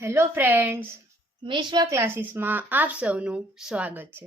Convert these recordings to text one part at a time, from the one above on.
Hello friends, મિશ્વા ક્લાસીસમાં આપ સૌનું સ્વાગત છે.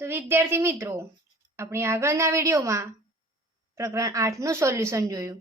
તો વિદ્યાર્થી મિત્રો, આપણે આગળના વિડીયોમાં પ્રકરણ 8નું સોલ્યુશન જોયું.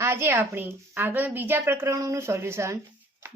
આજે આપણે આગળ બીજા પ્રકરણોનું સોલ્યુશન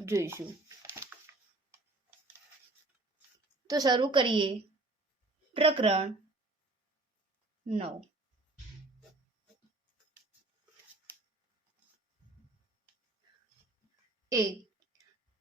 જોઈશું. તો શરૂ કરીએ. પ્રકરણ 9.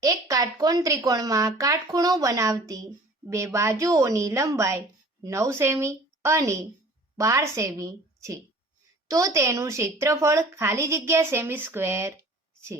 એક કાટકોણ ત્રિકોણમાં કાટખૂણો બનાવતી બે બાજુઓની લંબાઈ 9 સેમી અને 12 સેમી છે, તો તેનું ક્ષેત્રફળ ખાલી જગ્યા સેમી સ્ક્વેર છે.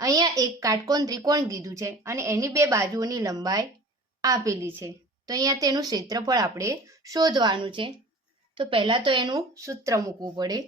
અહીંયા એક કાટકોણ ત્રિકોણ કીધું છે અને એની બે બાજુઓની લંબાઈ આપેલી છે. તો અહીંયા તેનું ક્ષેત્રફળ આપણે શોધવાનું છે. તો પહેલા તો એનું સૂત્ર મૂકવું પડે.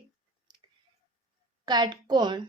કાટકોણ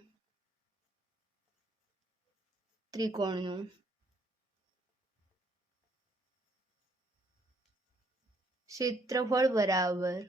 ત્રિકોણનું ક્ષેત્રફળ બરાબર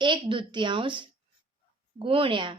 1/2 ગુણ્યા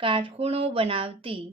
કાટખૂણો બનાવતી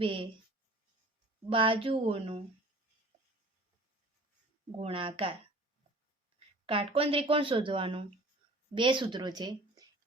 બે બાજુઓનો ગુણાકાર. કાટકોણ ત્રિકોણ શોધવાનું બે સૂત્રો છે.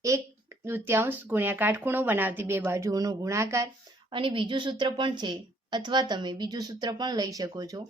1/2 ગુણ્યા કાટખૂણો બનાવતી બે બાજુઓનો ગુણાકાર, અને બીજું સૂત્ર પણ છે, અથવા તમે બીજું સૂત્ર પણ લઈ શકો છો.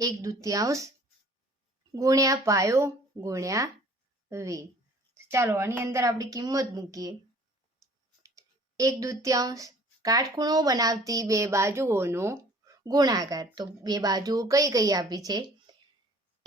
1/2 ગુણ્યા પાયો ગુણ્યા વેધ. ચાલો આની અંદર આપણી કિંમત મૂકીએ. 1/2 કાટખૂણો બનાવતી બે બાજુઓનો ગુણાકાર. તો બે બાજુઓ કઈ કઈ આપી છે?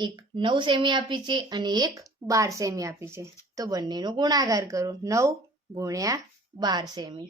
એક 9 સેમી આપી છે અને એક 12 સેમી આપી છે. તો બંનેનો ગુણાકાર કરો. 9 ગુણ્યા 12 સેમી.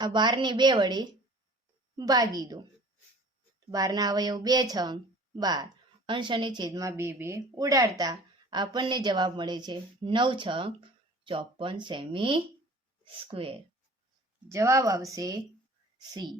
આ 12 ને 2 વડે ભાગી દો. 12 ના અવયવ 2 6 12. અંશ અને છેદમાં 2 2 ઉડાડતા આપણને જવાબ મળે છે 9 6 54 સેમી સ્ક્વેર. જવાબ આવશે સી.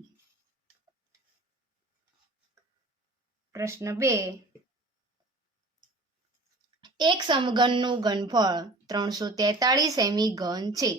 પ્રશ્ન 2. એક સમઘનનું ઘનફળ 343 સેમી ઘન છે,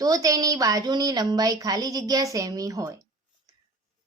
તો તેની બાજુની લંબાઈ ખાલી જગ્યા સેમી હોય.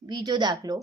બીજો દાખલો.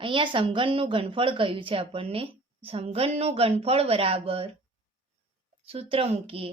અહીંયા સમઘનનું ઘનફળ કયું છે આપણને? સમઘનનું ઘનફળ બરાબર સૂત્ર મૂકીએ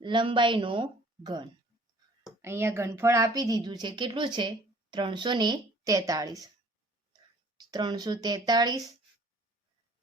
લંબાઈનો ઘન. અહીંયા ઘનફળ આપી દીધું છે. કેટલું છે? 343. 343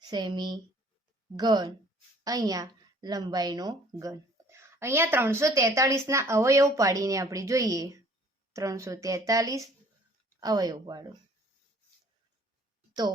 સેમી ઘન. અહીંયા લંબાઈનો ઘન. અહીંયા 343 ના અવયવ પાડીને આપણે જોઈએ. 343 અવયવ પાડો તો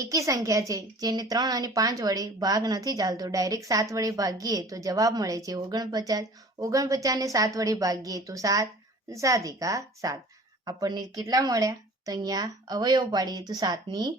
એકી સંખ્યા છે જેને 3 અને 5 વડે ભાગ નથી ચાલતો. ડાયરેક્ટ 7 વડે ભાગીએ તો જવાબ મળે છે 49. 49 ને 7 વડે ભાગીએ તો 7 7 એકા 7. આપણને કેટલા મળ્યા? તો અહીંયા અવયવ પાડીએ તો 7 ની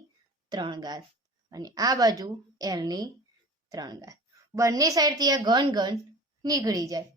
3 ઘાત અને આ બાજુ L ની 3 ઘાત. બંને સાઈડથી આ ઘન ઘન નીકળી જાય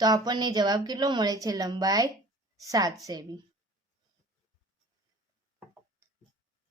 તો આપણને જવાબ કેટલો મળે છે? લંબાઈ 7 સેમી.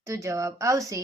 તો જવાબ આવશે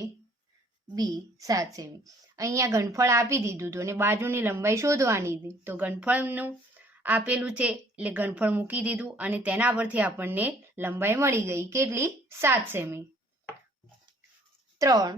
બી 7 સેમી. અહીંયા ઘનફળ આપી દીધું હતું અને બાજુની લંબાઈ શોધવાની હતી. તો ઘનફળનું આપેલું છે એટલે ઘનફળ મૂકી દીધું અને તેના પરથી આપણને લંબાઈ મળી ગઈ. કેટલી? 7 સેમી. 3.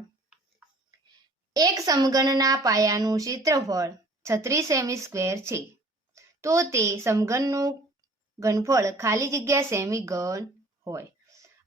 એક સમઘનના પાયાનું ક્ષેત્રફળ 36 સેમી સ્ક્વેર છે, તો તે સમઘનનું ઘનફળ ખાલી જગ્યા સેમી ઘન હોય.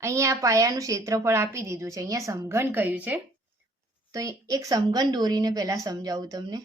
અહીંયા પાયાનું ક્ષેત્રફળ આપી દીધું છે. અહીંયા સમઘન કયું છે? તો એક સમઘન દોરીને પહેલા સમજાવું તમને.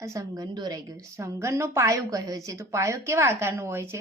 આ સમઘન દોરાઈ ગયું. સમઘનનો પાયો કયો છે? તો પાયો કેવા આકારનો હોય છે?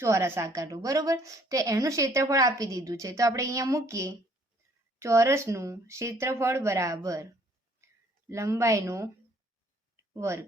ચોરસ આકારનો. બરોબર. તો એનું ક્ષેત્રફળ આપી દીધું છે. તો આપણે અહીંયા મૂકીએ ચોરસનું ક્ષેત્રફળ બરાબર લંબાઈનો વર્ગ.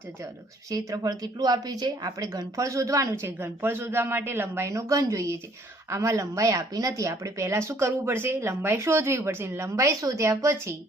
તો ચાલો ક્ષેત્રફળ કેટલું આપ્યું છે? આપણે ઘનફળ શોધવાનું છે. ઘનફળ શોધવા માટે લંબાઈનો ઘન જોઈએ છે. આમાં લંબાઈ આપી નથી. આપણે પહેલા શું કરવું પડશે? લંબાઈ શોધવી પડશે. લંબાઈ શોધ્યા પછી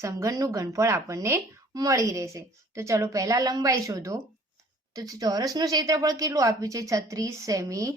સમઘનનું ઘનફળ આપણને મળી રહેશે. તો ચલો પહેલા લંબાઈ શોધો. તો ચોરસનું ક્ષેત્રફળ કેટલું આપ્યું છે? 36 સેમી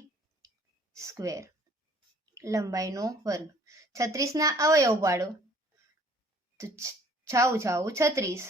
સ્ક્વેર. લંબાઈનો વર્ગ. 36 ના અવયવ પાડો. તો 6 × 6 = 36.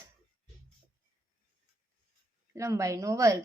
લંબાઈનો વર્ગ.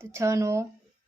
તો 6 નો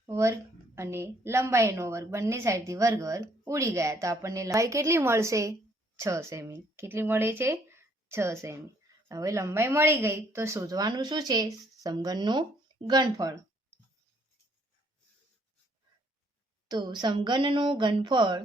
વર્ગ અને લંબાઈનો વર્ગ બંને સાઈડથી વર્ગ ઉડી ગયા. તો આપણને લંબાઈ કેટલી મળશે? 6 સેમી. કેટલી મળે છે? 6 સેમી. હવે લંબાઈ મળી ગઈ તો શોધવાનું શું છે? સમઘનનું ઘનફળ. તો સમઘનનું ઘનફળ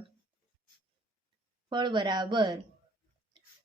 બરાબર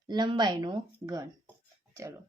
લંબાઈનો ઘન. ચલો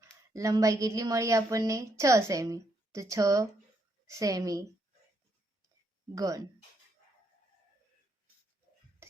લંબાઈ કેટલી મળી આપણને? 6 સેમી. તો 6 સેમી ઘન.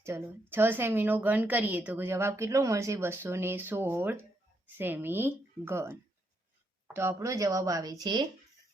ચલો 6 સેમીનો ઘન કરીએ તો જવાબ કેટલો મળશે? 216 સેમી ઘન. તો આપણો જવાબ આવે છે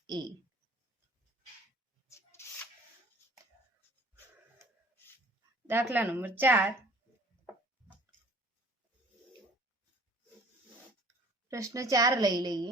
એ. દાખલા નંબર 4. પ્રશ્ન 4 લઈ લઈએ.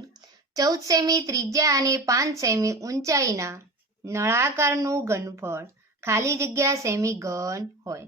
14 સેમી ત્રિજ્યા અને 5 સેમી ઊંચાઈના નળાકારનું ઘનફળ ખાલી જગ્યા સેમી ઘન હોય.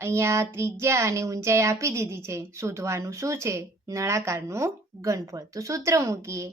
અહીંયા ત્રિજ્યા અને ઊંચાઈ આપી દીધી છે. શોધવાનું શું છે? નળાકારનું ઘનફળ. તો સૂત્ર મૂકીએ.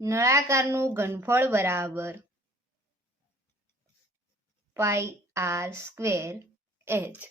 નળાકારનું ઘનફળ બરાબર πr²h.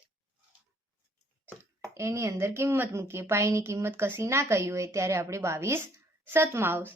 એની અંદર કિંમત મૂકીએ. પાઈની કિંમત કશી ના કહી હોય ત્યારે આપણે 22/7.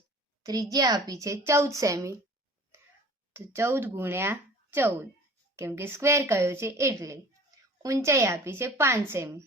ત્રિજ્યા આપી છે 14 સેમી. તો 14 × 14 કેમ કે સ્ક્વેર કયો છે એટલે. ઊંચાઈ આપી છે 5 સેમી.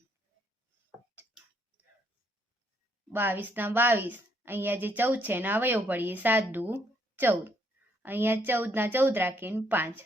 22 ના 22. અહીંયા જે 14 છે એના અવયવ પડીએ. 7 દુ 14. અહીંયા 14 ના 14 રાખીને 5.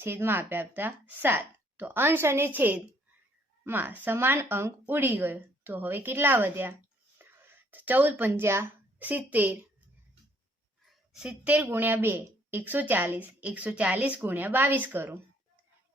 છેદમાં આપતા 7. તો અંશ અને છેદમાં સમાન અંક ઉડી ગયો. તો હવે કેટલા વધ્યા? 14 × 5 = 70. 70 × 2 140. 140 × 22 કરો.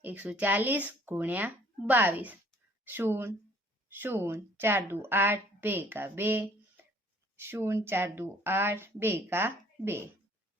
140 × 22. 0 0 4 દુ 8 2 × 2 0 4 દુ 8 2 × 2.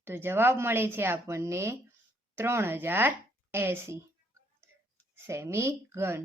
તો જવાબ મળે છે આપણને 3080 સેમી ઘન.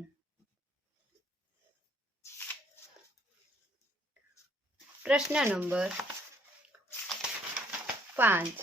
પ્રશ્ન નંબર 5.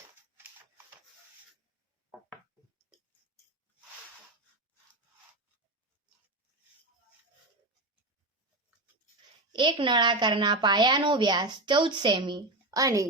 એક નળાકારના પાયાનો વ્યાસ 14 સેમી અને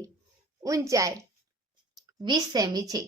ઊંચાઈ 20 સેમી છે.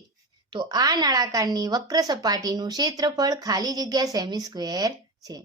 તો આ નળાકારની વક્ર સપાટીનું ક્ષેત્રફળ ખાલી જગ્યા સેમી સ્ક્વેર છે.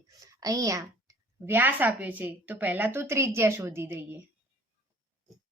અહીંયા વ્યાસ આપ્યો છે તો પહેલા તો ત્રિજ્યા શોધી દઈએ.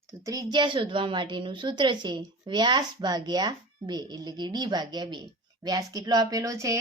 તો ત્રિજ્યા શોધવા માટેનું સૂત્ર છે વ્યાસ ભાગ્યા 2 એટલે કે d/2. વ્યાસ કેટલો આપેલો છે?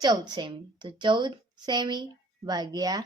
14 સેમી. તો 14 સેમી ભાગ્યા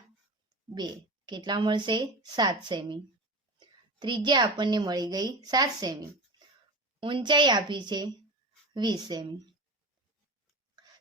2 કેટલા મળશે? 7 સેમી. ત્રિજ્યા આપણને મળી ગઈ 7 સેમી. ઊંચાઈ આપી છે 20 સેમી.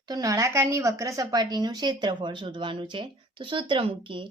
તો નળાકારની વક્ર સપાટીનું ક્ષેત્રફળ શોધવાનું છે. તો સૂત્ર મૂકીએ.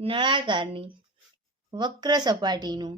નળાકારની વક્ર સપાટીનું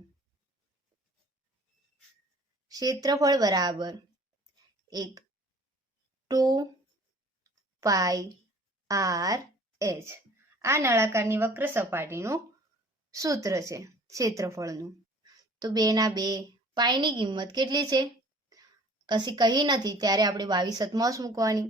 ક્ષેત્રફળ બરાબર 2πrh. આ નળાકારની વક્ર સપાટીનું સૂત્ર છે ક્ષેત્રફળનું. તો 2 ના 2. પાઈની કિંમત કેટલી છે? કશી કહી નથી ત્યારે આપણે 22/7 મૂકવાની.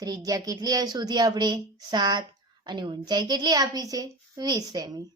ત્રિજ્યા કેટલી શોધી આપણે? 7. અને ઊંચાઈ કેટલી આપી છે? 20 સેમી.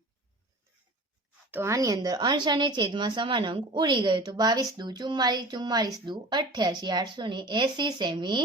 તો આની અંદર અંશ અને છેદમાં સમાન અંક ઉડી ગયો. તો 22 દુ 44. 44 દુ 88. 880 સેમી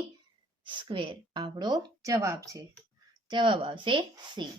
સ્ક્વેર આપણો જવાબ છે. જવાબ આવશે સી.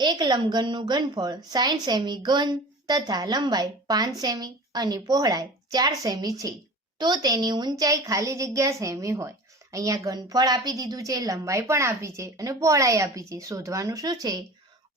એક લંબઘનનું ઘનફળ 60 સેમી ઘન તથા લંબાઈ 5 સેમી અને પહોળાઈ 4 સેમી છે. તો તેની ઊંચાઈ ખાલી જગ્યા સેમી હોય. અહીંયા ઘનફળ આપી દીધું છે, લંબાઈ પણ આપી છે અને પહોળાઈ આપી છે. શોધવાનું શું છે?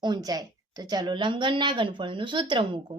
ઊંચાઈ. તો ચાલો લંબઘનના ઘનફળનું સૂત્ર મૂકો.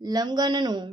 લંબઘનનું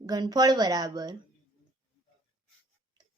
ઘનફળ બરાબર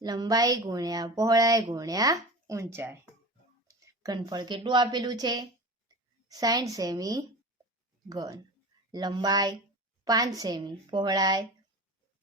લંબાઈ ગુણ્યા પહોળાઈ ગુણ્યા ઊંચાઈ. ઘનફળ કેટલું આપેલું છે? 60 સેમી ઘન. લંબાઈ 5 સેમી, પહોળાઈ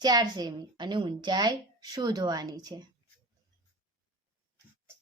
4 સેમી અને ઊંચાઈ શોધવાની છે.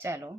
ચાલો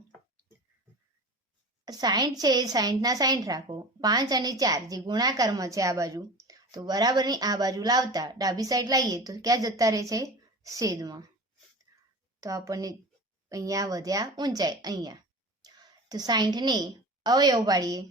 60 છે એ 60 ના 60 રાખો. 5 અને 4 જે ગુણાકારમાં છે આ બાજુ, તો બરાબરની આ બાજુ લાવતા ડાબી સાઈડ લાવીએ તો ક્યાં જતા રહે છે? છેદમાં. તો આપણને અહીંયા વધ્યા ઊંચાઈ અહીંયા. તો 60 ને અવયવ પાડીએ.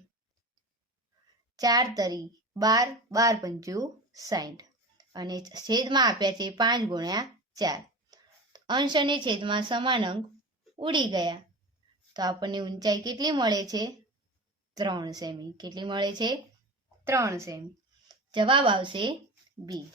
4 તરી 12, 12 પંચું 60 અને છેદમાં આપ્યા છે 5 ગુણ્યા 4. અંશ અને છેદમાં સમાન અંક ઉડી ગયા. તો આપણને ઊંચાઈ કેટલી મળે છે? 3 સેમી. કેટલી મળે છે? 3 સેમી. જવાબ આવશે બી.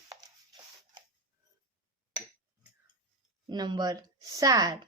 નંબર 7.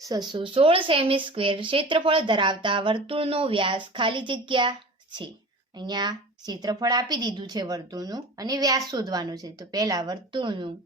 616 સેમી સ્ક્વેર ક્ષેત્રફળ ધરાવતા વર્તુળનો વ્યાસ ખાલી જગ્યા છે. અહીંયા ક્ષેત્રફળ આપી દીધું છે વર્તુળનું અને વ્યાસ શોધવાનો છે. તો પહેલા વર્તુળનું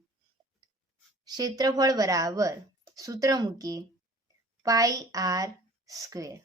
ક્ષેત્રફળ બરાબર સૂત્ર મૂકીએ પાઈ આર સ્ક્વેર.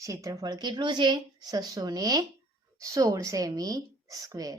ક્ષેત્રફળ કેટલું છે? 616 સેમી સ્ક્વેર.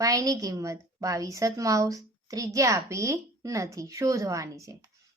પાઈની કિંમત 22/7, ત્રિજ્યા આપી નથી, શોધવાની છે.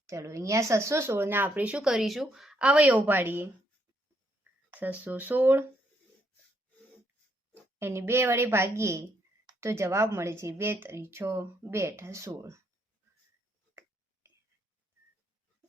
ચલો અહીંયા 616 ને આપણે શું કરીશું? અવયવ પાડીએ. 616 એને 2 વડે ભાગીએ તો જવાબ મળે છે 2 તરી 6, 2 × 16,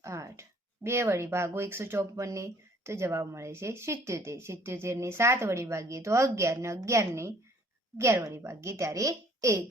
8. 2 વડે ભાગો 154 ને તો જવાબ મળે છે 77. 77 ને 7 વડે ભાગીએ તો 11 ને 11 ને 11 વડે ભાગીએ ત્યારે 1.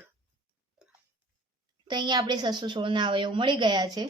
તો અહીંયા આપણે 616 ના અવયવ મળી ગયા છે.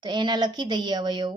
તો એના લખી દઈએ અવયવ.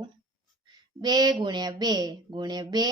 2 ગુણ્યા 2 ગુણ્યા 2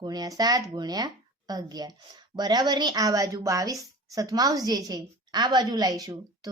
ગુણ્યા 7 ગુણ્યા 11. બરાબરની આ બાજુ 22 સતમાઉસ જે છે આ બાજુ લાવીશું તો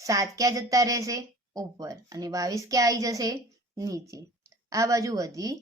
7 ક્યાં જતા રહેશે? ઉપર. અને 22 ક્યાં આવી જશે? નીચે. આ બાજુ વધી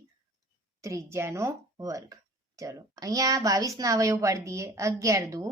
ત્રિજ્યાનો વર્ગ. ચલો અહીંયા 22 ના અવયવ પાડી દઈએ. 11 દુ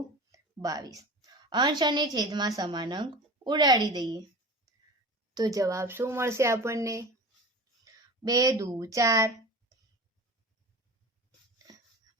22. અંશ અને છેદમાં સમાન અંક ઉડાડી દઈએ તો જવાબ શું મળશે આપણને? 2 દુ 4.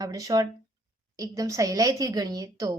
આપણે શોર્ટ એકદમ સહેલાઈથી ગણીએ તો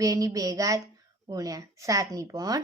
2 ની 2 ઘાત ગુણ્યા 7 ની પણ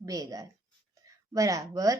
2 ઘાત બરાબર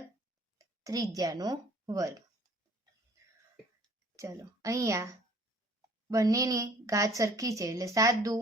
ત્રિજ્યાનો વર્ગ. ચલો અહીંયા બંનેની ઘાત સરખી છે એટલે 7 દુ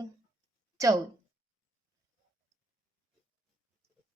14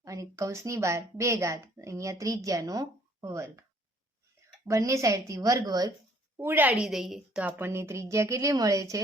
અને કૌંસની બહાર 2 ઘાત, અહીંયા ત્રિજ્યાનો વર્ગ. બંને સાઈડથી વર્ગ વર્ગ ઉડાડી દઈએ તો આપણને ત્રિજ્યા કેટલી મળે છે?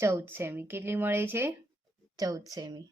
14 સેમી. કેટલી મળે છે? 14 સેમી.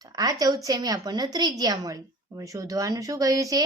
તો આ 14 સેમી આપણને ત્રિજ્યા મળી. હવે શોધવાનું શું કહ્યું છે?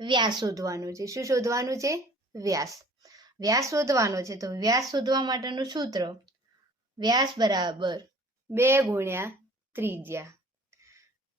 વ્યાસ શોધવાનું છે. શું શોધવાનું છે? વ્યાસ. વ્યાસ શોધવાનો છે. તો વ્યાસ શોધવા માટેનું સૂત્ર વ્યાસ બરાબર 2 ગુણ્યા ત્રિજ્યા.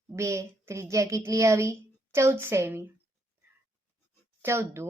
2 ત્રિજ્યા કેટલી આવી? 14 સેમી. 14 દુ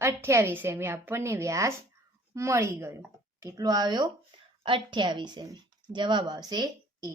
28 સેમી આપણને વ્યાસ મળી ગયો. કેટલો આવ્યો? 28 સેમી. જવાબ આવશે એ.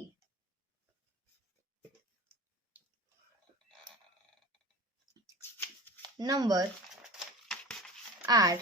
નંબર 8.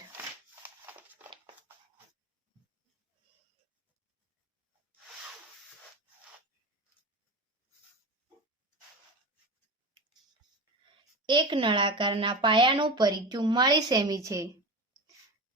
એક નળાકારના પાયાનો પરિઘ 44 સેમી છે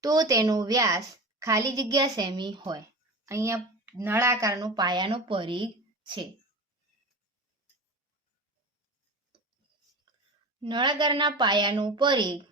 તો તેનો વ્યાસ ખાલી જગ્યા સેમી હોય. અહીંયા નળાકારનો પાયાનો પરિઘ છે. નળાકારના પાયાનો પરિઘ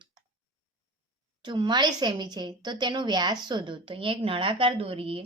44 સેમી છે તો તેનો વ્યાસ શોધો. તો અહીંયા એક નળાકાર દોરીએ.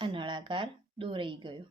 આ નળાકાર દોરાઈ ગયો.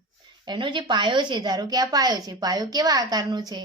એનો જે પાયો છે, ધારો કે આ પાયો છે, પાયો કેવા આકારનો છે?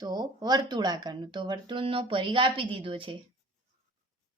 તો વર્તુળાકારનો. તો વર્તુળનો પરિઘ આપી દીધો છે.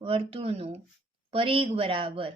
વર્તુળનો પરિઘ બરાબર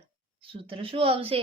સૂત્ર શું આવશે?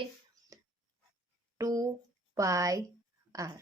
2πr.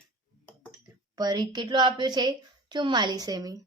પરિઘ કેટલો આપ્યો છે? 44 સેમી.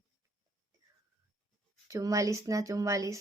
44 ના 44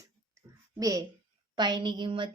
2 પાઈની કિંમત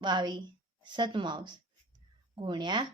22/7 ગુણ્યા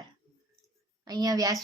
r. અહીંયા વ્યાસ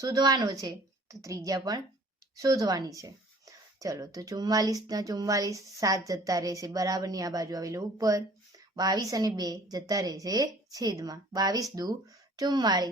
શોધવાનો છે તો ત્રિજ્યા પણ શોધવાની છે. ચલો તો 44 ના 44 7 જતા રહેશે, બરાબરની આ બાજુ આવેલો ઉપર. 22 અને 2 જતા રહેશે છેદમાં. 22 દુ 44,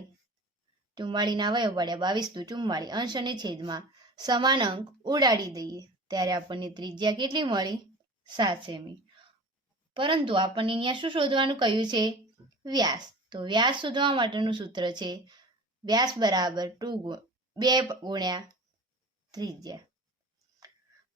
44 ના અવયવ પડ્યા 22 દુ 44. અંશ અને છેદમાં સમાન અંક ઉડાડી દઈએ ત્યારે આપણને ત્રિજ્યા કેટલી મળી? 7 સેમી. પરંતુ આપણને અહીંયા શું શોધવાનું કહ્યું છે? વ્યાસ. તો વ્યાસ શોધવા માટેનું સૂત્ર છે વ્યાસ બરાબર 2 ગુણ્યા ત્રિજ્યા.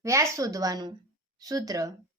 વ્યાસ શોધવાનું સૂત્ર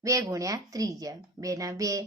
2 ગુણ્યા ત્રિજ્યા. 2 ના 2,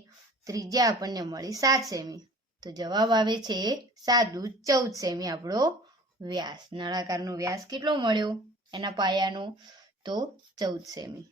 ત્રિજ્યા આપણને મળી 7 સેમી. તો જવાબ આવે છે 7 દુ 14 સેમી આપણો વ્યાસ. નળાકારનો વ્યાસ કેટલો મળ્યો એના પાયાનો? તો 14 સેમી.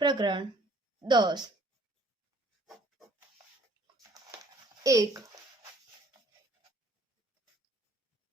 પ્રકરણ 10. 1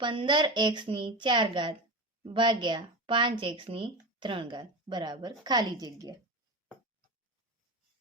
15x ની 4 ઘાત ભાગ્યા 5x ની 3 ઘાત બરાબર ખાલી જગ્યા.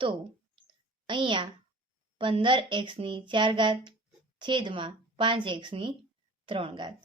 તો અહીંયા 15x ની 4 ઘાત છેદમાં 5x ની 3 ઘાત.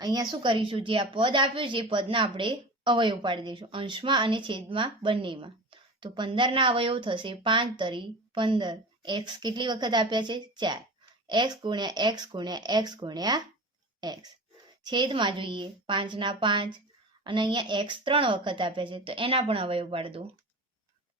અહીંયા શું કરીશું? જે આ પદ આપ્યું છે પદના આપણે અવયવ પાડી દઈશું અંશમાં અને છેદમાં બંનેમાં. તો 15 ના અવયવ થશે 5 તરી 15. x કેટલી વખત આપ્યા છે? 4. x ગુણ્યા x ગુણ્યા x ગુણ્યા x. છેદમાં જોઈએ 5 ના 5 અને અહીંયા x 3 વખત આપ્યા છે તો એના પણ અવયવ પાડી દો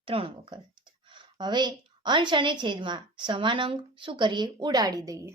3 વખત. હવે અંશ અને છેદમાં સમાન અંક શું કરીએ? ઉડાડી દઈએ.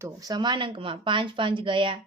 તો સમાન અંકમાં 5 5 ગયા.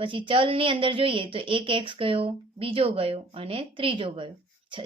પછી ચલની અંદર જોઈએ તો એક x ગયો, બીજો ગયો અને ત્રીજો ગયો.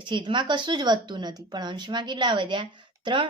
છેદમાં કશું જ વધતું નથી પણ અંશમાં કેટલા વધ્યા? 3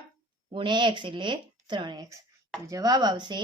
ગુણ્યા x એટલે 3x. તો જવાબ આવશે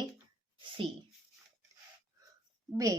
C. 2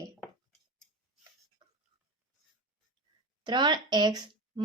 3x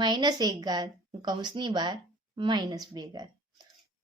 માઇનસ 1 ઘાત કૌંસની બહાર -2 ઘાત.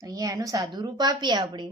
અહીંયા એનું સાદું રૂપ આપીએ આપણે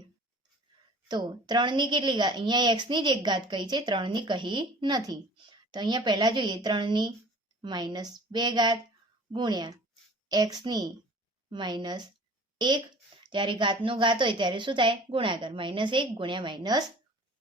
તો 3 ની કેટલી ઘાત? અહીંયા x ની જ એક ઘાત કહી છે, 3 ની કહી નથી. તો અહીંયા પહેલા જોઈએ 3 ની -2 ઘાત ગુણ્યા x ની -1. જ્યારે ઘાતનો ઘાત હોય ત્યારે શું થાય? ગુણાકાર. -1 ગુણ્યા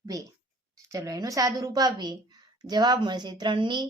-2. ચલો એનું સાદું રૂપ આપીએ. જવાબ મળશે 3 ની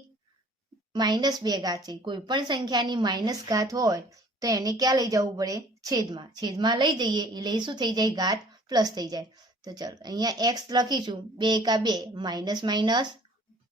-2 ઘાત છે. કોઈ પણ સંખ્યાની માઇનસ ઘાત હોય તો એને ક્યાં લઈ જવું પડે? છેદમાં. છેદમાં લઈ જઈએ એટલે શું થઈ જાય? ઘાત પ્લસ થઈ જાય. તો ચલો અહીંયા x લખીશું 2 એકા 2 માઇનસ માઇનસ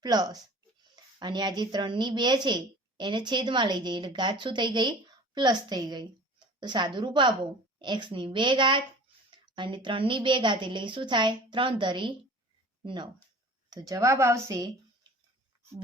પ્લસ. અને આ જે 3 ની 2 છે એને છેદમાં લઈ જઈએ એટલે ઘાત શું થઈ ગઈ? પ્લસ થઈ ગઈ. તો સાદું રૂપ આપો x ની 2 ઘાત અને 3 ની 2 ઘાત એટલે શું થાય? 3 તરી 9. તો જવાબ આવશે B.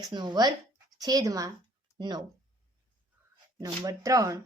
x નો વર્ગ છેદમાં 9. નંબર 3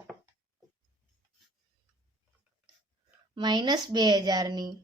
-2000 ની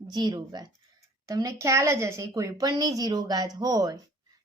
0 ઘાત. તમને ખ્યાલ જ હશે કોઈ પણ ની 0 ઘાત હોય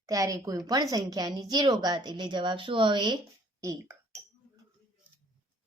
ત્યારે કોઈ પણ સંખ્યાની 0 ઘાત એટલે જવાબ શું આવે? 1.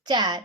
4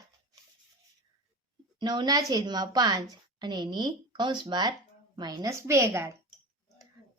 9 ના છેદમાં 5 અને એની કૌંસ બહાર -2 ઘાત.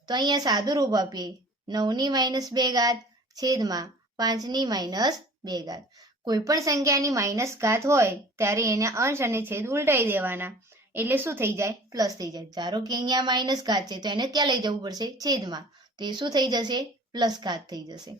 તો અહીંયા સાદું રૂપ આપીએ 9 ની -2 ઘાત છેદમાં 5 ની -2 ઘાત. કોઈ પણ સંખ્યાની માઇનસ ઘાત હોય ત્યારે એના અંશ અને છેદ ઉલટાઈ દેવાના એટલે શું થઈ જાય? પ્લસ થઈ જાય. ધારો કે અહીંયા માઇનસ ઘાત છે તો એને ક્યાં લઈ જવું પડશે? છેદમાં. તો એ શું થઈ જશે? પ્લસ ઘાત થઈ જશે.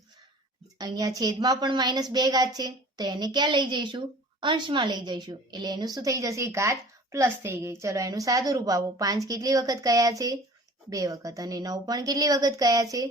અહીંયા છેદમાં પણ -2 ઘાત છે તો એને ક્યાં લઈ જઈશું? અંશમાં લઈ જઈશું એટલે એનું શું થઈ જશે? ઘાત પ્લસ થઈ ગઈ. ચલો એનું સાદું રૂપ આપો. 5 કેટલી વખત કયા છે? 2 વખત. અને 9 પણ કેટલી વખત કયા છે?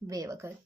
2 વખત.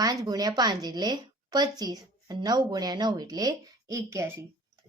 5 ગુણ્યા 5 એટલે 25 અને 9 ગુણ્યા 9 એટલે 81.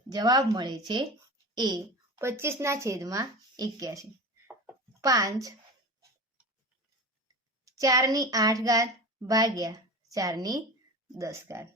જવાબ મળે છે A. 25 ના છેદમાં 81. 5 4 ની 8 ઘાત ભાગ્યા 4 ની 10 ઘાત.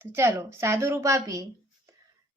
તો ચાલો સાદું રૂપ આપીએ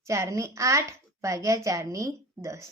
4 ની 8 ભાગ્યા 4 ની 10.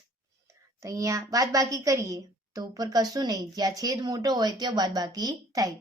તો અહીંયા બાદબાકી કરીએ તો ઉપર કશું નહીં, જ્યાં છેદ મોટો હોય ત્યાં બાદબાકી થાય.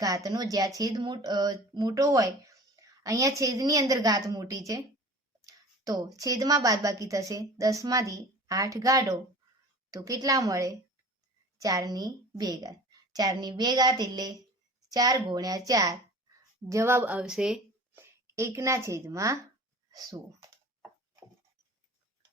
ઘાતનો જ્યાં છેદ મોટો હોય, અહીંયા છેદની અંદર ઘાત મોટી છે તો છેદમાં બાદબાકી થશે. 10 માંથી 8 કાઢો તો કેટલા મળે? 4 ની 2 ઘાત. 4 ની 2 ઘાત એટલે 4 ગુણ્યા 4 જવાબ આવશે 1/100.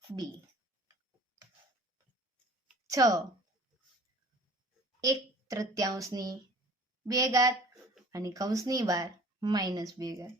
બી 6 1/3 2 ઘાત અને કૌંસની બહાર -2 ઘાત.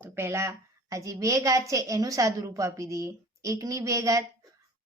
તો પહેલા આ જે 2 ઘાત છે એનું સાદું રૂપ આપી દઈએ. 1/2 ઘાત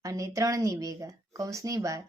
અને 3/2 ઘાત કૌંસની બહાર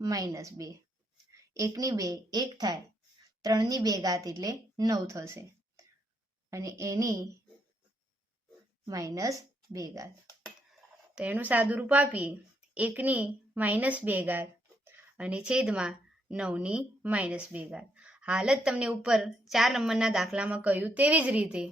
-2. 1/2 1 થાય, 3/2 ઘાત એટલે 9 થશે અને એની -2 ઘાત. તો એનું સાદું રૂપ આપીએ 1/-2 ઘાત અને છેદમાં 9/-2 ઘાત. હાલ જ તમને ઉપર 4 નંબરના દાખલામાં કહ્યું તેવી જ રીતે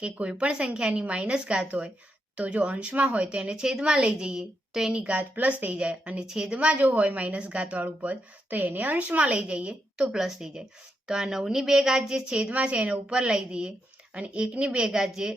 કે કોઈ પણ સંખ્યાની માઇનસ ઘાત હોય તો જો અંશમાં હોય તો એને છેદમાં લઈ જઈએ તો એની ઘાત પ્લસ થઈ જાય, અને છેદમાં જો હોય માઇનસ ઘાતવાળું પદ તો એને અંશમાં લઈ જઈએ તો પ્લસ થઈ જાય. તો આ 9/2 ઘાત જે છેદમાં છે એને ઉપર લઈ દઈએ અને 1/2 ઘાત જે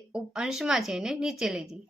અંશમાં છે એને નીચે લઈ જઈએ.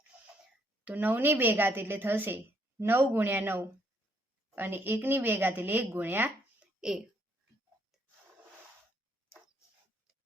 તો 9/2 ઘાત એટલે થશે 9 × 9 અને 1/2 ઘાત એટલે 1 × 1.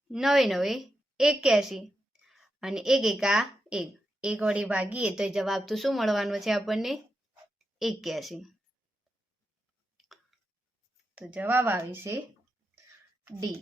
9 × 9 81 અને 1 × 1 1 વડે ભાગીએ તો જવાબ તો શું મળવાનો છે આપણને? 81. તો જવાબ આવે છે ડી.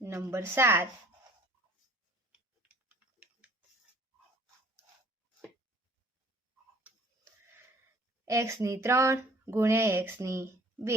નંબર 7 x3 × x2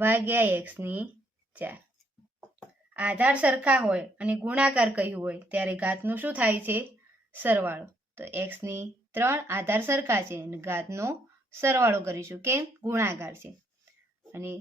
ભાગ્યા x4. આધાર સરખા હોય અને ગુણાકાર કહ્યું હોય ત્યારે ઘાતનું શું થાય છે? સરવાળો. તો x3 આધાર સરખા છે અને ઘાતનો સરવાળો કરીશું. કેમ? ગુણાકાર છે. અને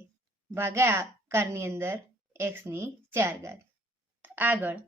ભાગાકારની અંદર x4 ઘાત. આગળ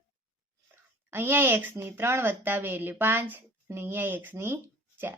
અહીંયા x3 + 2 એટલે 5 અને અહીંયા x4.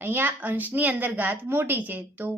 અહીંયા અંશની અંદર ઘાત મોટી છે તો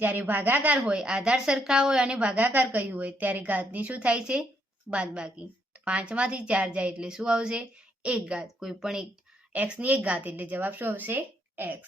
જ્યારે ભાગાકાર હોય, આધાર સરખા હોય અને ભાગાકાર કહ્યું હોય ત્યારે ઘાતની શું થાય છે? બાદબાકી. 5 માંથી 4 જાય એટલે શું આવશે? 1 ઘાત. કોઈ પણ x ની 1 ઘાત એટલે જવાબ શું આવશે? x.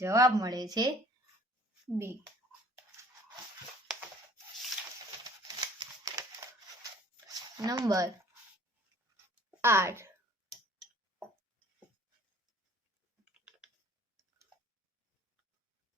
જવાબ મળે છે બી. નંબર 8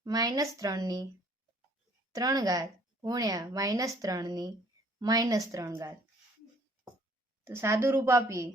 -3 ઘાત ગુણ્યા -3 ઘાત. તો સાદું રૂપ આપીએ.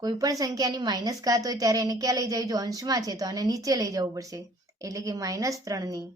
કોઈ પણ સંખ્યાની માઇનસ ઘાત હોય ત્યારે એને ક્યાં લઈ જાય? જો અંશમાં છે તો આને નીચે લઈ જવું પડશે. એટલે કે -3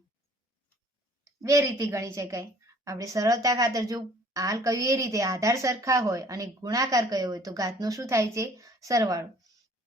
બે રીતે ગણી શકાય. આપણે સરળતા ખાતર જો હાલ કહ્યું એ રીતે આધાર સરખા હોય અને ગુણાકાર કયો હોય તો ઘાતનો શું થાય છે? સરવાળો.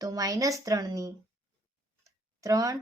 તો -3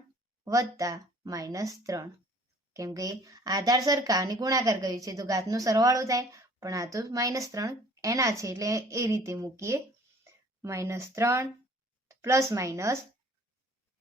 વત્તા -3, કેમ કે આધાર સરખા અને ગુણાકાર કહ્યું છે તો ઘાતનો સરવાળો થાય, પણ આ તો -3 એના છે એટલે એ રીતે મૂકીએ. -3 પ્લસ માઇનસ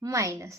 માઇનસ,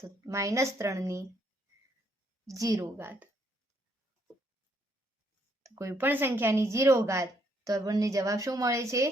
તો -3 0 ઘાત. કોઈ પણ સંખ્યાની 0 ઘાત તો આપણને જવાબ શું મળે છે?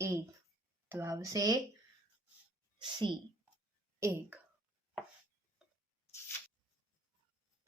1. તો આવશે સી 1.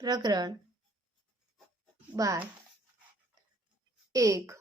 પ્રકરણ 12 1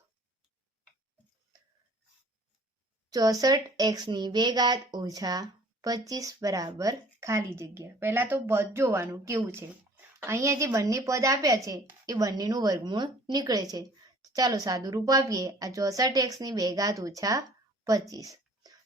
64x ની 2 ઘાત ઓછા 25 બરાબર ખાલી જગ્યા. પહેલા તો પદ જોવાનું કેવું છે. અહીંયા જે બંને પદ આપ્યા છે એ બંનેનું વર્ગમૂળ નીકળે છે. ચાલો સાદું રૂપ આપીએ. આ 64x ની 2 ઘાત ઓછા 25.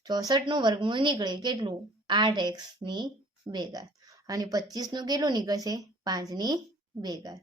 64 નું વર્ગમૂળ નીકળે કેટલું? 8x ની 2 ઘાત. અને 25 નું કેટલું નીકળશે? 5 ની 2 ઘાત.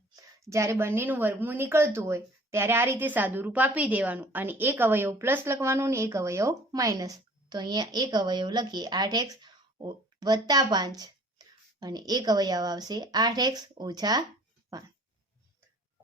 જ્યારે બંનેનું વર્ગમૂળ નીકળતું હોય ત્યારે આ રીતે સાદું રૂપ આપી દેવાનું અને એક અવયવ પ્લસ લખવાનું અને એક અવયવ માઇનસ. તો અહીંયા એક અવયવ લખીએ 8x વત્તા 5 અને એક અવયવ આવશે 8x ઓછા 5.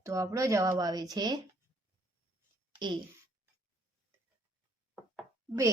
તો આપણો જવાબ આવે છે એ. 2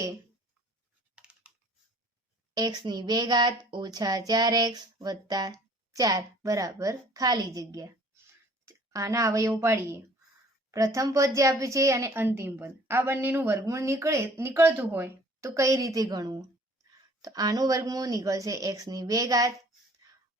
x ની 2 ઘાત ઓછા 4x વત્તા 4 બરાબર ખાલી જગ્યા. આના અવયવ પાડીએ. પ્રથમ પદ જે આપ્યું છે અને અંતિમ પદ, આ બંનેનું વર્ગમૂળ નીકળતું હોય તો કઈ રીતે ગણવું? તો આનું વર્ગમૂળ નીકળશે x ની 2 ઘાત.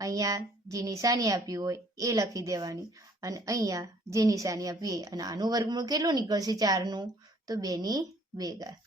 અહીંયા જે નિશાની આપી હોય એ લખી દેવાની અને અહીંયા જે નિશાની આપીએ અને આનું વર્ગમૂળ કેટલું નીકળશે 4નું, તો 2 ની 2 ઘાત.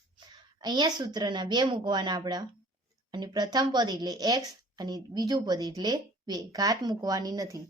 અહીંયા સૂત્રના 2 મૂકવાના આપણા, અને પ્રથમ પદ એટલે x અને બીજું પદ એટલે 2, ઘાત મૂકવાની નથી.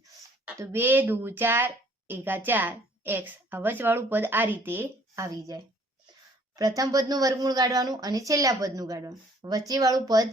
તો 2 દુ 4 એકા 4 x, આ વચવાળું પદ આ રીતે આવી જાય. પ્રથમ પદનું વર્ગમૂળ કાઢવાનું અને છેલ્લા પદનું કાઢવાનું. વચ્ચેવાળું પદ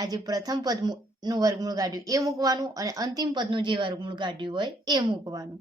આ જે પ્રથમ પદનું વર્ગમૂળ કાઢ્યું એ મૂકવાનું અને અંતિમ પદનું જે વર્ગમૂળ કાઢ્યું હોય એ મૂકવાનું.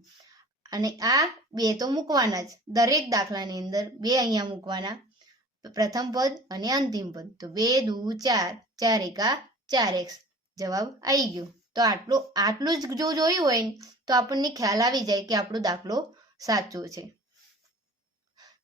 અને આ 2 તો મૂકવાના જ, દરેક દાખલાની અંદર 2 અહીંયા મૂકવાના, પ્રથમ પદ અને અંતિમ પદ. તો 2 દુ 4 4 એકા 4x, જવાબ આવી ગયો. તો આટલું જ જો જોયું હોય તો આપણને ખ્યાલ આવી જાય કે આપણો દાખલો સાચો છે.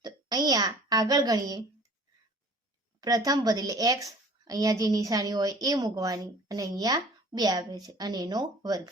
તો અહીંયા આગળ ગણીએ. પ્રથમ પદ એટલે x, અહીંયા જે નિશાની હોય એ મૂકવાની અને અહીંયા 2 આપે છે અને એનો વર્ગ.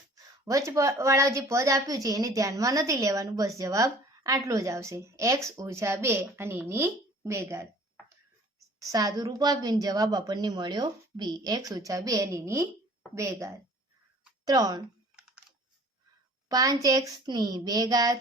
વચવાળા જે પદ આપ્યું છે એને ધ્યાનમાં નથી લેવાનું, બસ જવાબ આટલો જ આવશે, x ઓછા 2 અને એની 2 ઘાત. સાદું રૂપ આપીને જવાબ આપણને મળ્યો b, x ઓછા 2 અને એની 2 ઘાત. 3 5x ની 2 ઘાત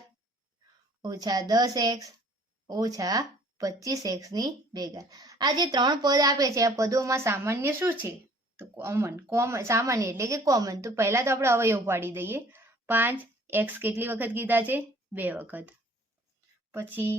ઓછા 10x ઓછા 25x ની 2 ઘાત. આ જે 3 પદ આપે છે આ પદોમાં સામાન્ય શું છે? તો કોમન. સામાન્ય એટલે કે કોમન. તો પહેલા તો આપણે અવયવ પાડી દઈએ. 5x કેટલી વખત કીધા છે? 2 વખત. પછી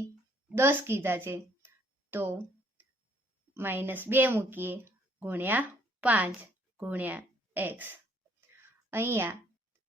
10 કીધા છે તો -2 મૂકીએ ગુણ્યા 5 ગુણ્યા x. અહીંયા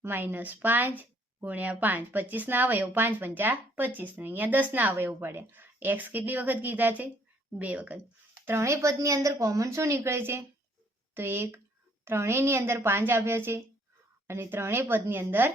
-5 ગુણ્યા 5, 25 ના અવયવ, 5 પંચા 25, અહીંયા 10 ના અવયવ પડ્યા. x કેટલી વખત કીધા છે? 2 વખત. ત્રણેય પદની અંદર કોમન શું નીકળે છે? તો 1. ત્રણેયની અંદર 5 આપ્યા છે અને ત્રણેય પદની અંદર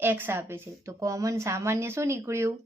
x આપે છે, તો કોમન સામાન્ય શું નીકળ્યું?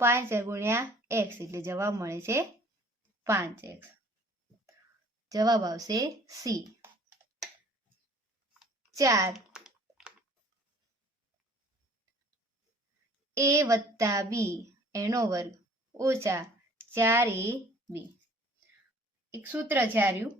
5 ગુણ્યા x, એટલે જવાબ મળે છે 5x. જવાબ આવશે C. 4 a વત્તા b એનો વર્ગ ઓછા 4ab. એક સૂત્ર છે આર્યું.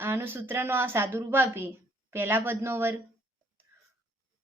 આનું સૂત્રનો આ સાદું રૂપ આપીએ. પહેલા પદનો વર્ગ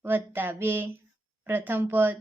વત્તા 2 પ્રથમ પદ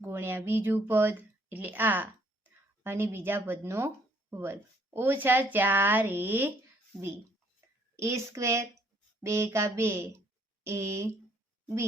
ગુણ્યા બીજું પદ એટલે આ અને બીજા પદનો વર્ગ ઓછા 4ab. a સ્ક્વેર 2 કા 2 ab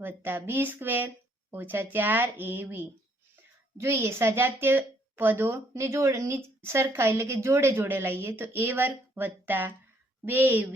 વત્તા b સ્ક્વેર ઓછા 4ab. જોઈએ સજાતીય પદોને સરખા એટલે કે જોડે જોડે લઈએ તો a વર્ગ વત્તા 2ab,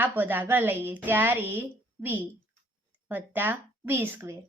આ પદ આગળ લઈએ 4ab વત્તા b સ્ક્વેર.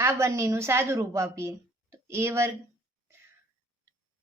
આ બંનેનું સાદું રૂપ આપીએ તો a વર્ગ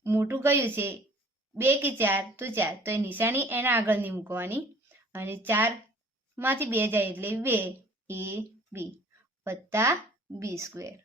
મોટું કયું છે? 2 કે 4? તો 4, તો એ નિશાની એના આગળની મૂકવાની અને 4 માંથી 2 જાય એટલે 2ab વત્તા b સ્ક્વેર.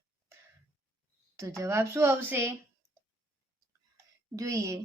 તો જવાબ શું આવશે? જોઈએ.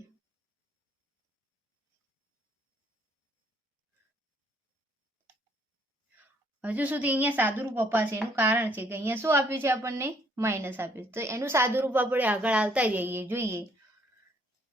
હજુ સુધી અહીંયા સાદું રૂપ અપાશે. એનું કારણ છે કે અહીંયા શું આપ્યું છે આપણને? માઇનસ આપ્યું. તો એનું સાદું રૂપ આપણે આગળ આવતા જઈએ. જોઈએ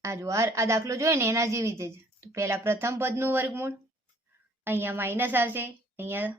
આ જો આ દાખલો જોઈએ ને એના જેવી જ. તો પહેલા પ્રથમ પદનું વર્ગમૂળ, અહીંયા માઇનસ આવશે, અહીંયા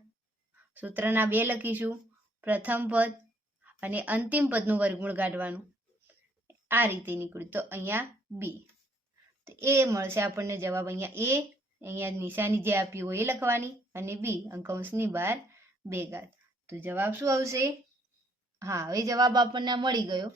સૂત્રના 2 લખીશું, પ્રથમ પદ અને અંતિમ પદનું વર્ગમૂળ કાઢવાનું. આ રીતે નીકળ્યું તો અહીંયા b. તો એ મળશે આપણને જવાબ. અહીંયા નિશાની જે આપી હોય એ લખવાની અને b કૌંસની બહાર 2 ઘાત. તો જવાબ શું આવશે? હા, હવે જવાબ આપણને મળી ગયો.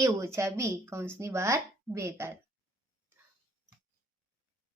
a ઓછા b કૌંસની બહાર 2 ઘાત.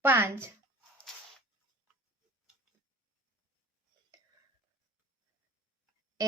5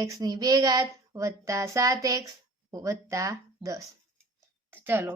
x ની 2 ઘાત વત્તા 7x વત્તા 10. ચલો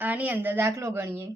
આની અંદર દાખલો ગણીએ.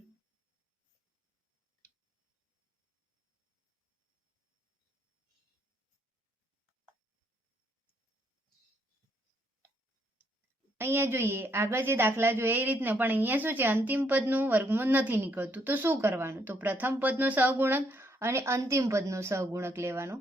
અહીંયા જોઈએ આગળ જે દાખલા જોઈએ એ રીતના, પણ અહીંયા શું છે? અંતિમ પદનું વર્ગમૂળ નથી નીકળતું. તો શું કરવાનું? તો પ્રથમ પદનો સહગુણક અને અંતિમ પદનો સહગુણક લેવાનો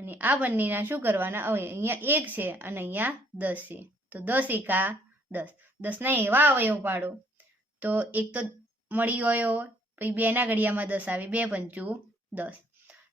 અને આ બંનેના શું કરવાના? હવે અહીંયા 1 છે અને અહીંયા 10 છે, તો 10 એકા 10. 10 ના એવા અવયવ પાડો તો એક તો મળી ગયો, પછી 2 ના ઘડિયામાં 10 આવે, 2 પંચું 10.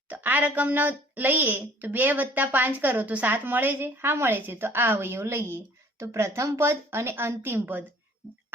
તો આ રકમનો લઈએ તો 2 + 5 કરો તો 7 મળે છે? હા મળે છે. તો આ અવયવ લઈએ તો પ્રથમ પદ અને અંતિમ પદ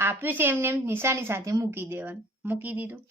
આપ્યું છે એમને નિશાની સાથે મૂકી દેવાનું. મૂકી દીધું.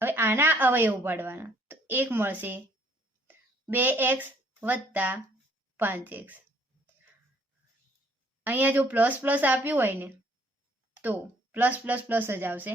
હવે આના અવયવ પાડવાના. તો 1 મળશે 2x + 5x. અહીંયા જો પ્લસ પ્લસ આપ્યું હોય ને તો પ્લસ પ્લસ પ્લસ જ આવશે.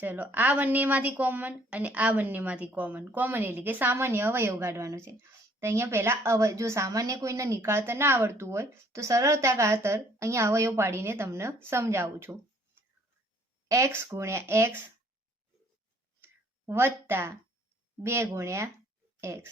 ચલો આ બંનેમાંથી કોમન અને આ બંનેમાંથી કોમન એટલે કે સામાન્ય અવયવ કાઢવાનો છે. તો અહીંયા પહેલા જો સામાન્ય કોઈને નીકાળતા ના આવડતું હોય તો સરળતા ખાતર અહીંયા અવયવ પાડીને તમને સમજાવું છું. x × x વત્તા 2 × x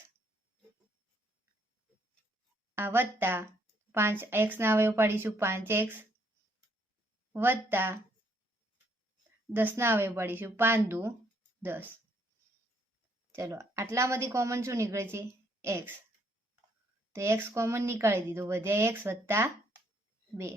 આ વત્તા 5x ના અવયવ પાડીશું 5x વત્તા 10 ના અવયવ પાડીશું 5 × 2 = 10. ચલો આટલામાંથી કોમન શું નીકળે છે? x. તો x કોમન નીકાળી દીધો. વધ્યા x વત્તા 2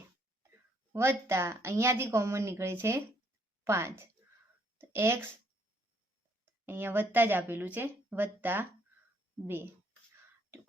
વત્તા અહીંયાથી કોમન નીકળે છે 5. તો x અહીંયા વત્તા જ આપેલું છે વત્તા 2.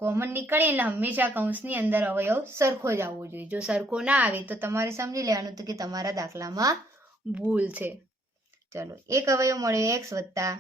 કોમન નીકળે એટલે હંમેશા કૌંસની અંદર અવયવ સરખો જ આવવો જોઈએ. જો સરખો ના આવે તો તમારે સમજી લેવાનું કે તમારા દાખલામાં ભૂલ છે. ચલો એક અવયવ મળ્યો x વત્તા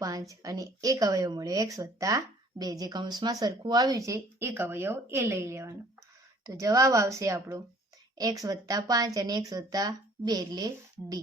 5 અને એક અવયવ મળ્યો x વત્તા 2. જે કૌંસમાં સરખું આવ્યું છે એક અવયવ એ લઈ લેવાનો. તો જવાબ આવશે આપણો x વત્તા 5 અને x વત્તા 2 એટલે D.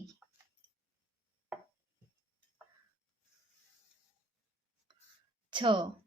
6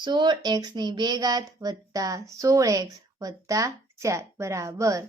16x ની 2 ઘાત વત્તા 16x વત્તા 4 બરાબર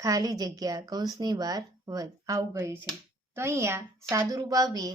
ખાલી જગ્યા કૌંસની બહાર વધ. આવું કહ્યું છે. તો અહીંયા સાદુરૂપ આપીએ.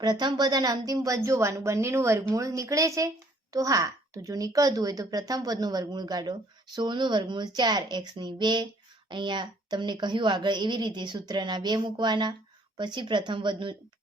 પ્રથમ પદ અને અંતિમ પદ જોવાનું. બંનેનું વર્ગમૂળ નીકળે છે? તો હા. તો જો નીકળતું હોય તો પ્રથમ પદનું વર્ગમૂળ કાઢો. 16 નું વર્ગમૂળ 4x ની 2. અહીંયા તમને કહ્યું આગળ એવી રીતે સૂત્રના 2 મૂકવાના. પછી પ્રથમ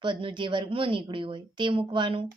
પદનું જે વર્ગમૂળ નીકળ્યું હોય તે મૂકવાનું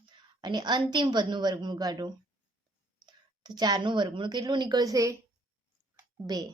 અને અંતિમ પદનું વર્ગમૂળ કાઢો. તો 4 નું વર્ગમૂળ કેટલું નીકળશે? 2.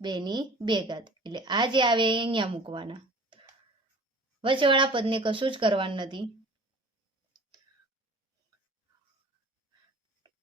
2 ની 2 ઘાત. એટલે આ જે આવે એ અહીંયા મૂકવાના. વચવાળા પદને કશું જ કરવાનું નથી.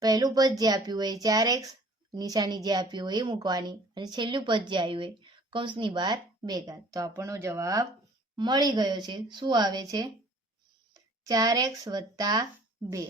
પહેલું પદ જે આપ્યું હોય 4x, નિશાની જે આપી હોય એ મૂકવાની અને છેલ્લું પદ જે આવ્યું હોય કૌંસની બહાર 2 ઘાત. તો આપણનો જવાબ મળી ગયો છે. શું આવે છે? 4x વત્તા 2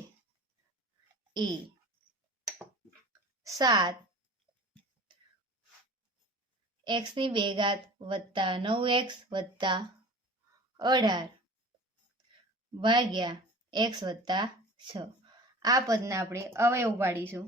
એ 7 x ની 2 ઘાત વત્તા 9x વત્તા 18 ભાગ્યા x વત્તા 6. આ પદને આપણે અવયવ પાડીશું.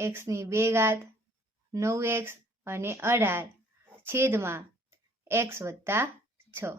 x ની 2 ઘાત 9x અને 18 છેદમાં x વત્તા 6.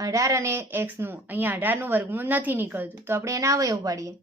18 અને x નું અહીંયા 18 નું વર્ગમૂળ નથી નીકળતું તો આપણે એના અવયવ પાડીએ.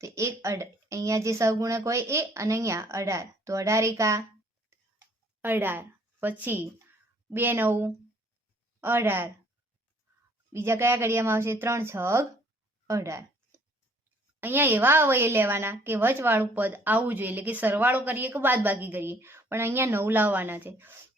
તો એક અહીંયા જે સહગુણક હોય એ અને અહીંયા 18. તો 18 × 18 પછી 2 × 9 18. બીજા કયા ઘડિયામાં આવશે? 3 × 6 18. અહીંયા એવા અવયવ લેવાના કે વચવાળું પદ આવવું જોઈએ. એટલે કે સરવાળો કરીએ કે બાદબાકી કરીએ પણ અહીંયા 9 લાવવાના છે.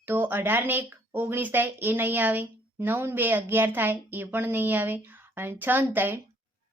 તો 18 ને 1 19 થાય એ નહીં આવે. 9 ને 2 11 થાય એ પણ નહીં આવે. અને 6 ને 3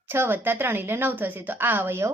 6 વત્તા 3 એટલે 9 થશે. તો આ અવયવ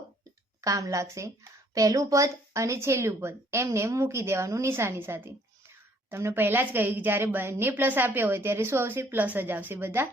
કામ લાગશે. પહેલું પદ અને છેલ્લું પદ એમને મૂકી દેવાનું નિશાની સાથે. તમને પહેલા જ કહ્યું કે જ્યારે બંને પ્લસ આપ્યા હોય ત્યારે શું આવશે? પ્લસ જ આવશે બધા.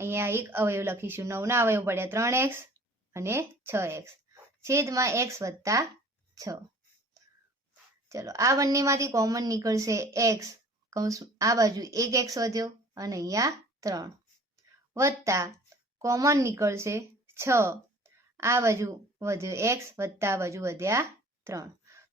અહીંયા એક અવયવ લખીશું. 9 ના અવયવ પડ્યા 3x અને 6x છેદમાં x વત્તા 6. ચલો આ બંનેમાંથી કોમન નીકળશે x. કૌંસ આ બાજુ 1x વધ્યો અને અહીંયા 3 વત્તા કોમન નીકળશે 6. આ બાજુ વધ્યો x વત્તા આ બાજુ વધ્યા 3.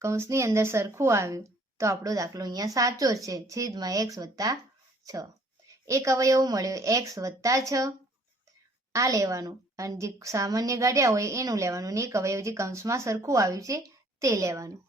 કૌંસની અંદર સરખું આવ્યું તો આપણો દાખલો અહીંયા સાચો છે. છેદમાં x વત્તા 6. એક અવયવ મળ્યો x વત્તા 6 આ લેવાનું અને જે સામાન્ય કાઢ્યા હોય એનું લેવાનું અને એક અવયવ જે કૌંસમાં સરખું આવ્યું છે તે લેવાનું.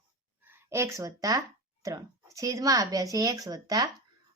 x વત્તા 3 છેદમાં આપ્યા છે x વત્તા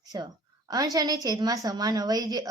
6. અંશ અને છેદમાં સમાન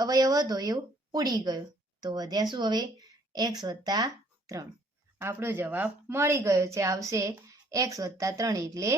અવયવ હતો એવું ઉડી ગયો. તો વધ્યા શું હવે x વત્તા 3. આપણો જવાબ મળી ગયો છે, આવશે x વત્તા 3 એટલે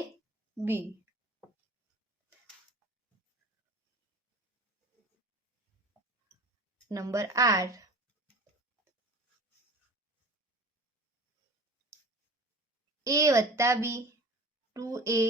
બી. નંબર 8 a વત્તા બી 2a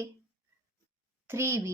3b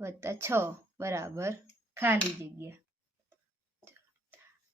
વત્તા 6 બરાબર ખાલી જગ્યા.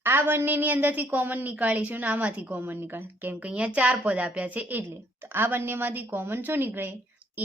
આ બંનેની અંદરથી કોમન નીકાળીશું ને આમાંથી કોમન નીકાળ, કેમ કે અહીંયા 4 પદ આપ્યા છે એટલે. તો આ બંનેમાંથી કોમન શું નીકળે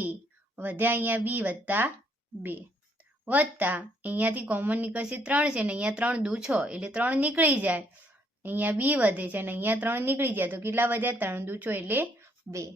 a, વધ્યા અહીંયા b વત્તા 2 વત્તા અહીંયાથી કોમન નીકળશે 3 છે ને અહીંયા 3 દુ 6 એટલે 3 નીકળી જાય, અહીંયા b વધે છે અને અહીંયા 3 નીકળી જાય તો કેટલા વધ્યા 3 દુ 6 એટલે 2.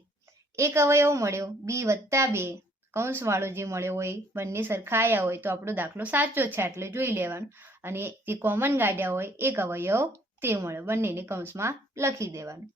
એક અવયવ મળ્યો b વત્તા 2 કૌંસવાળો જે મળ્યો હોય બંને સરખાયા હોય તો આપણો દાખલો સાચો છે એટલે જોઈ લેવાનું, અને જે કોમન કાઢ્યા હોય એક અવયવ તે મળ્યો, બંનેને કૌંસમાં લખી દેવાનું.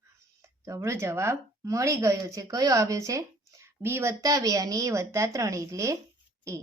તો આપણો જવાબ મળી ગયો છે. કયો આવ્યો છે b વત્તા 2 અને a વત્તા 3 એટલે a.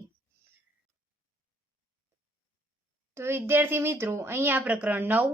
તો વિદ્યાર્થી મિત્રો અહીંયા પ્રકરણ 9,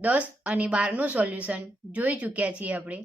10 અને 12નું સોલ્યુશન જોઈ ચૂક્યા છીએ આપણે.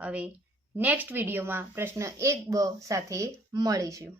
હવે નેક્સ્ટ વિડીયોમાં પ્રશ્ન 1b સાથે મળીશું.